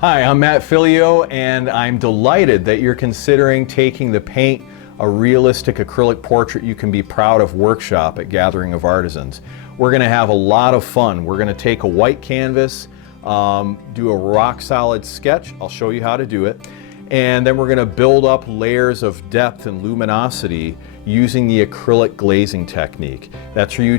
Hi, I'm mattphilleo, and I'm delighted that you're considering taking the Paint a Realistic Acrylic Portrait You Can Be Proud Of workshop at Gathering of Artisans. We're going to have a lot of fun. We're going to take a white canvas, do a rock solid sketch. I'll show you how to do it. And then we're going to build up layers of depth and luminosity using the acrylic glazing technique. That's where you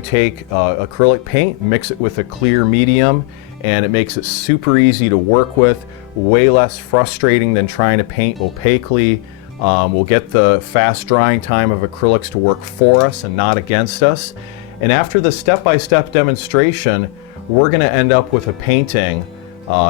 take acrylic paint, mix it with a clear medium, and it makes it super easy to work with, way less frustrating than trying to paint opaquely. We'll get the fast drying time of acrylics to work for us and not against us. And after the step-by-step demonstration, we're going to end up with a painting.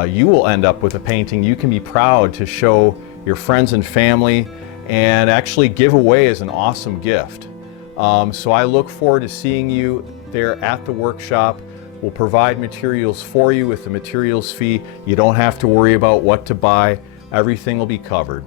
You will end up with a painting you can be proud to show your friends and family and actually give away as an awesome gift. So I look forward to seeing you there at the workshop. We'll provide materials for you with the materials fee. You don't have to worry about what to buy. Everything will be covered.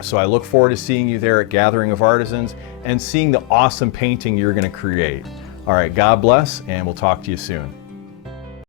So I look forward to seeing you there at Gathering of Artisans and seeing the awesome painting you're going to create. All right, God bless, and we'll talk to you soon.